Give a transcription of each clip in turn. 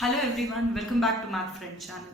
Hello everyone, welcome back to Math Friend channel.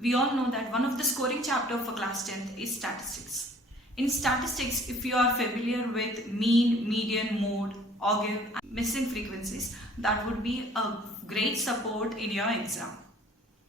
We all know that one of the scoring chapter for class 10th is statistics. In statistics, if you are familiar with mean, median, mode, augur, and missing frequencies, that would be a great support in your exam.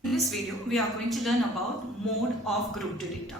In this video, we are going to learn about mode of grouped data.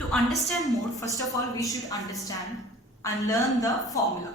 To understand mode, first of all, we should understand and learn the formula.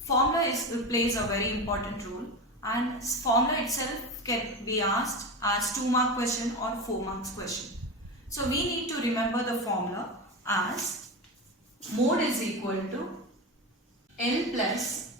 Formula plays a very important role, and formula itself can be asked as 2-mark question or 4 marks question. So we need to remember the formula as mode is equal to L plus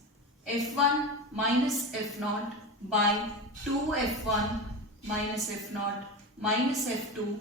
F1 minus F0 by 2F1 minus F0 minus F2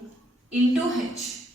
into H.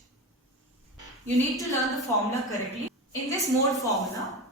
You need to learn the formula correctly. In this mode formula,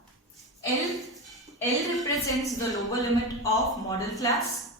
L represents the lower limit of model class.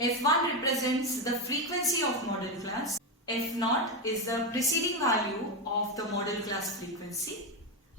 F1 represents the frequency of model class. F0 is the preceding value of the model class frequency.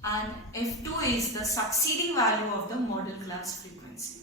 And F2 is the succeeding value of the model class frequency.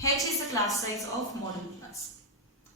H is the class size of model class.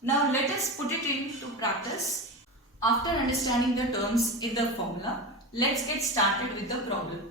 Now let us put it into practice. After understanding the terms in the formula, let's get started with the problem.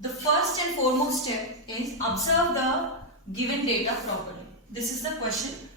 The first and foremost step is observe the given data properly. This is the question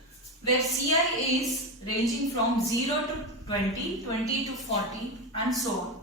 where CI is ranging from 0 to 20, 20 to 40 and so on.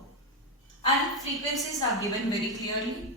And frequencies are given very clearly.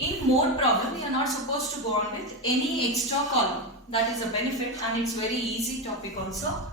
In mode problem, we are not supposed to go on with any extra column. That is a benefit, and it's very easy topic also.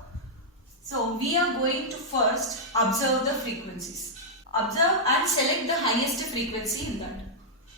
So we are going to first observe the frequencies. Observe and select the highest frequency in that.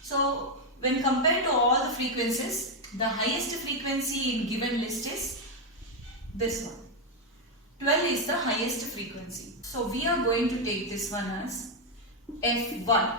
So when compared to all the frequencies, the highest frequency in given list is this one. 12 is the highest frequency. So we are going to take this one as F1.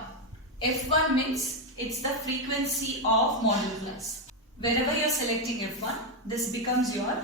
F1 means it's the frequency of model class. Wherever you are selecting F1, this becomes your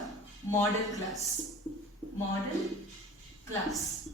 model class. Model class.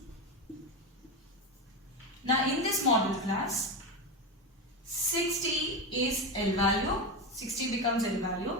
Now in this model class, 60 is L value, 60 becomes L value.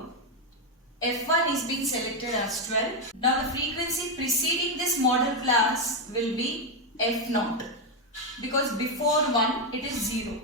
F1 is being selected as 12. Now the frequency preceding this model class will be F0, because before 1 it is 0.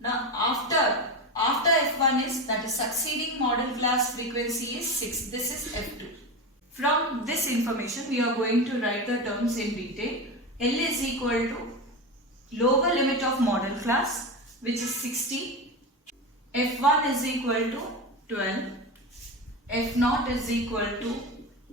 Now after F1 is, that is succeeding model class frequency is 6. This is F2. From this information we are going to write the terms in detail. L is equal to lower limit of model class, which is 60. F1 is equal to 12. F0 is equal to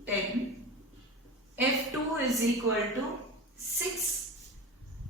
10. F2 is equal to 6.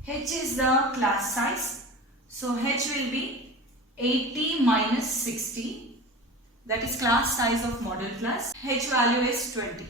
H is the class size. So H will be 80 minus 60. That is class size of model class. H value is 20.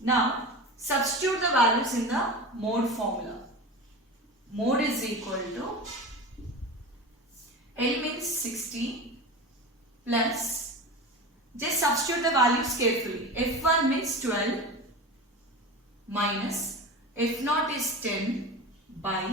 Now substitute the values in the mode formula. Mode is equal to L means 60 plus, just substitute the values carefully. F1 means 12 minus F0 is 10 by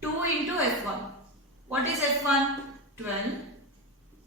2 into F1. What is F1? 12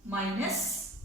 minus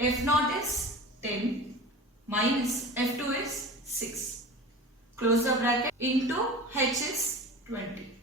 F0 is 10 minus F2 is 6. Close the bracket, into H is 20.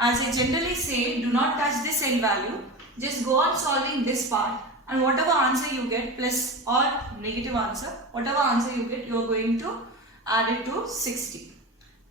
As I generally say, do not touch this L value. Just go on solving this part, and whatever answer you get, plus or negative answer, whatever answer you get, you are going to add it to 60.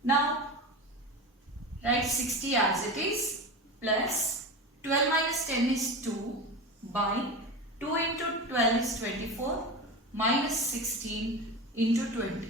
Now write 60 as it is, plus 12 minus 10 is 2 by 2 into 12 is 24 minus 16 into 20.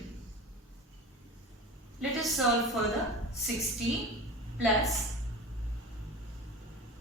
Let us solve further. 60 plus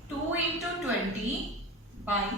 2 into 20 by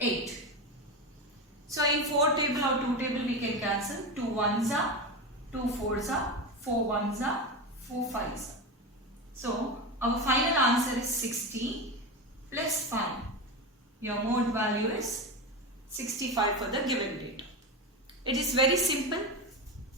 8. So in 4 table or 2 table we can cancel. 2 1s are, 2 4s are, 4 1s are, 4 5s are. So our final answer is 60 plus 5. Your mode value is 65 for the given data. It is very simple.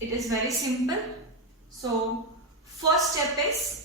It is very simple. So first step is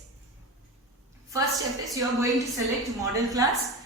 you are going to select model class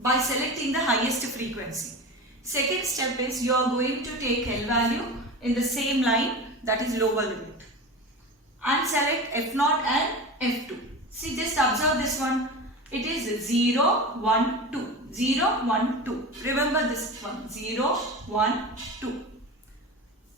by selecting the highest frequency. Second step is you are going to take L value in the same line, that is lower limit, and select F0 and F2. See, just observe this one. It is 0, 1, 2. 0, 1, 2. Remember this one. 0, 1, 2.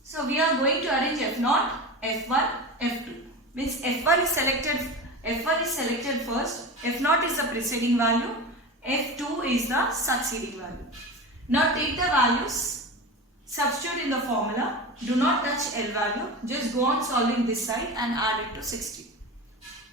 So we are going to arrange F0, F1, F2. Means F1 is selected first. F0 is the preceding value. F2 is the succeeding value. Now take the values, substitute in the formula. Do not touch L value. Just go on solving this side and add it to 60.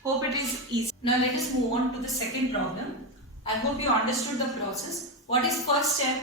Hope it is easy. Now let us move on to the second problem. I hope you understood the process. What is first step?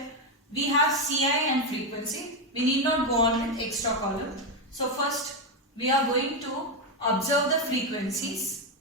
We have CI and frequency. We need not go on with extra column. So first we are going to observe the frequencies.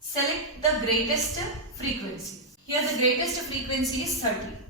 Select the greatest frequency. Here the greatest frequency is 30.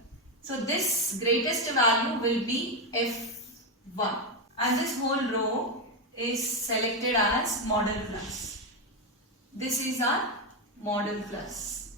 So this greatest value will be F1. And this whole row is selected as model class. This is our model class.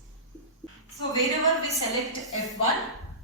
So wherever we select F1,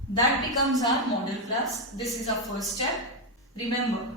that becomes our model class. This is our first step. Remember,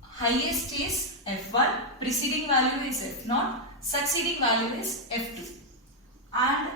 highest is F1, preceding value is F0, succeeding value is F2. And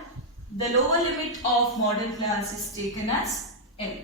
the lower limit of model class is taken as L.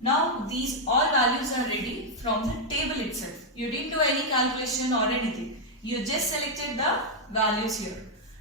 Now these all values are ready from the table itself. You didn't do any calculation or anything. You just selected the values here.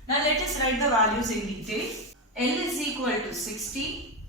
Now let us write the values in detail. L is equal to 60.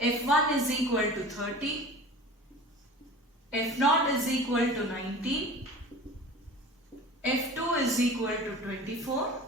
F1 is equal to 30. F0 is equal to 19. F2 is equal to 24.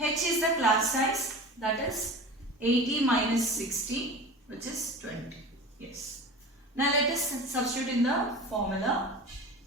H is the class size, that is 80 minus 60, which is 20. Yes. Now let us substitute in the formula.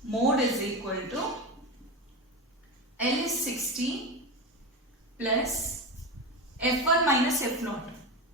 Mode is equal to L is 60 plus F1 minus F0.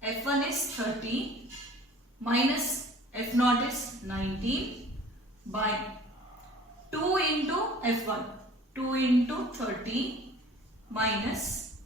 F1 is 30 minus F0 is 19 by 2 into F1. 2 into 30 minus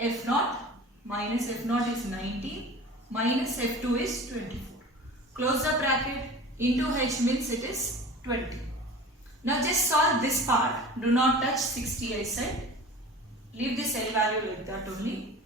F0 minus F0 is 19 minus F2 is 24. Close the bracket. Into H means it is 20. Now just solve this part. Do not touch 60 I said. Leave this L value like that only.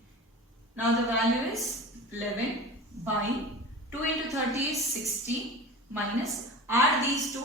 Now the value is 11 by 2 into 30 is 60 minus, add these two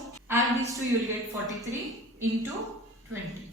you will get 43 into 20.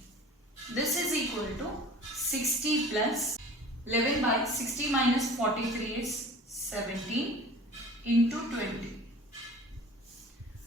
This is equal to 60 plus 11 by 60 minus 43 is 17 into 20.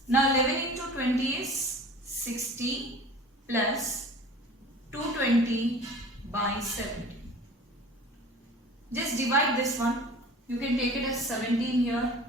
Now 11 into 20 is 60 plus 220 by 70. Just divide this one. You can take it as 17 here,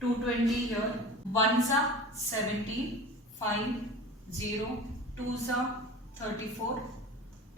220 here. 1s are 17, 5, 0, 2s are 34.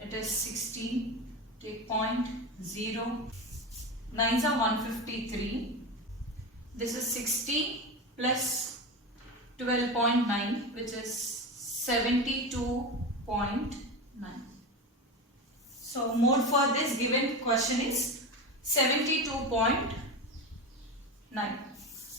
It is 16. Take point 0. 9s are 153. This is 60 plus 12.9, which is 72.9. So mode for this given question is 72.9.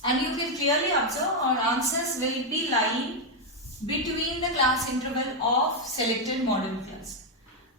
And you can clearly observe our answers will be lying between the class interval of selected model class.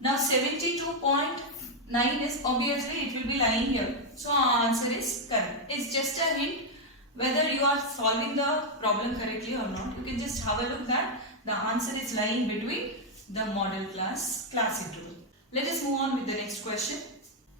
Now 72.9 is obviously it will be lying here. So our answer is correct. It's just a hint whether you are solving the problem correctly or not. You can just have a look that the answer is lying between the model class interval. Let us move on with the next question.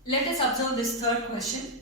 Let us observe this third question.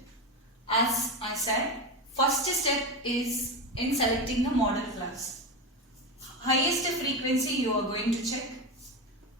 As I said, first step is in selecting the model class. Highest frequency you are going to check.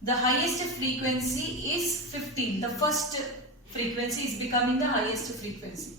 The highest frequency is 15. The first frequency is becoming the highest frequency.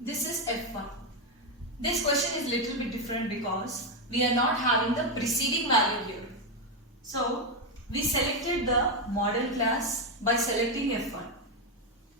This is F1. This question is little bit different because we are not having the preceding value here. So we selected the model class by selecting F1.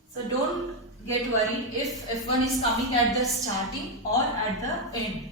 So don't get worried if F1 is coming at the starting or at the end.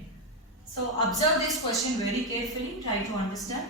So observe this question very carefully. Try to understand.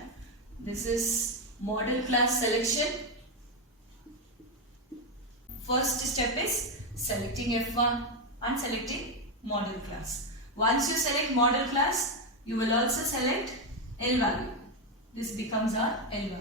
This is model class selection. First step is selecting F1 and selecting model class. Once you select model class, you will also select L value. This becomes our L value.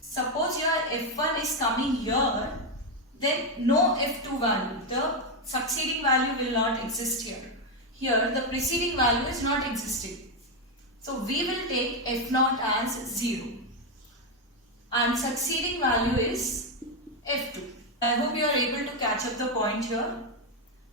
Suppose your F1 is coming here, then no F2 value. The succeeding value will not exist here. Here the preceding value is not existing. So we will take F0 as 0 and succeeding value is F2. I hope you are able to catch up the point here.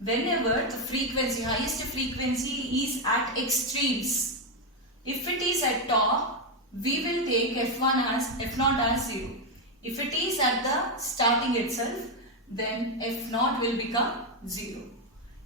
Whenever the frequency, highest frequency is at extremes, if it is at top, we will take F0 as 0. If it is at the starting itself, then F0 will become 0.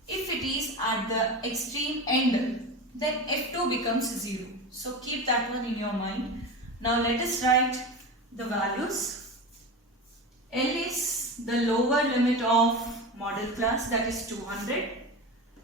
If it is at the extreme end, then F2 becomes 0. So keep that one in your mind. Now let us write the values. L is the lower limit of model class, that is 200.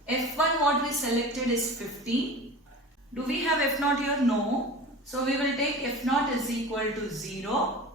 F1 what we selected is 15. Do we have F0 here? No. So we will take F0 is equal to 0.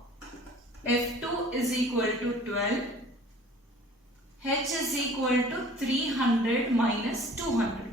F2 is equal to 12. H is equal to 300 minus 200.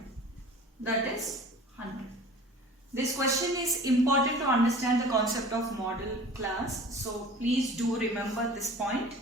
That is 100. This question is important to understand the concept of model class. So please do remember this point.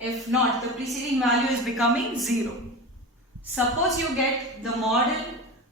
If not, the preceding value is becoming 0. Suppose you get the model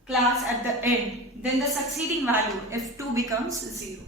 class at the end, then the succeeding value F2 becomes 0.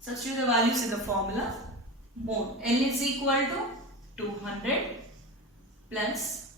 Substitute the values in the formula. Mode L is equal to 200 plus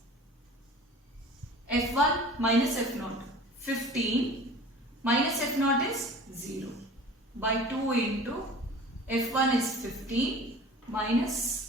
F1 minus F0. 15 minus F0 is 0. By 2 into F1 is 15 minus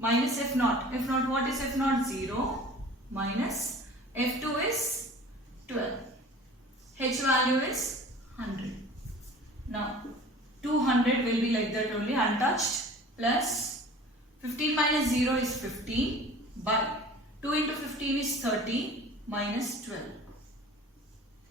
F0. F0, what is F0? 0 minus F2 is 12. H value is 100. Now 200 will be like that only, untouched, plus 15 minus 0 is 15 by 2 into 15 is 30 minus 12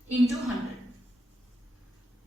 into 100.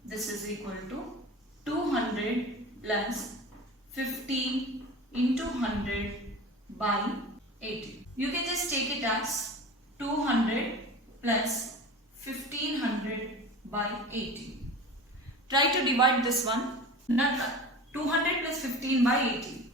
This is equal to 200 plus 15 into 100 by 80. You can just take it as 200 plus 1500 by 80. Try to divide this one. Not 200 plus 15 by 80.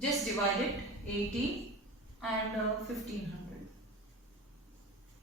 Just divide it, 80 and 1500.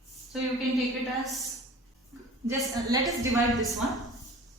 So you can take it as, just let us divide this one.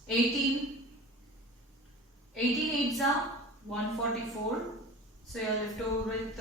18 8s are 144. So you are left over with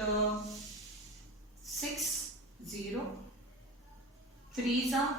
6, 0. 3s are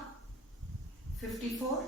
54.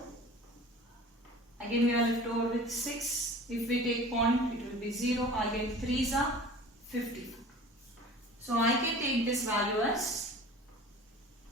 Again we are left over with 6. If we take point, it will be 0. Again 3s are 54. So I can take this value as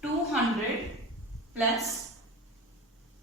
200 plus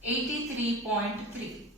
83.3.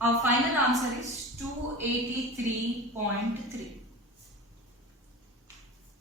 Our final answer is 283.3.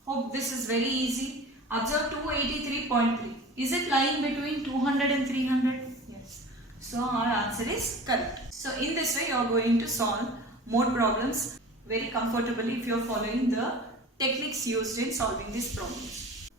Hope this is very easy. Observe 283.3. Is it lying between 200 and 300? Yes. So our answer is correct. So in this way you are going to solve mode problems very comfortably if you are following the techniques used in solving these problems.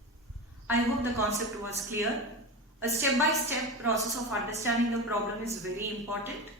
I hope the concept was clear. A step-by-step process of understanding the problem is very important.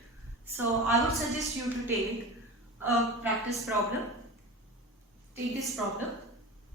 So I would suggest you to take a practice problem. Take this problem,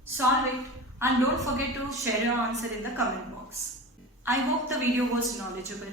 solve it, and don't forget to share your answer in the comment box. I hope the video was knowledgeable.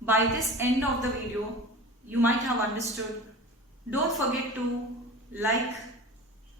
By this end of the video, you might have understood. Don't forget to like,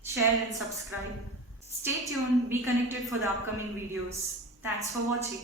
share and subscribe. Stay tuned, be connected for the upcoming videos. Thanks for watching.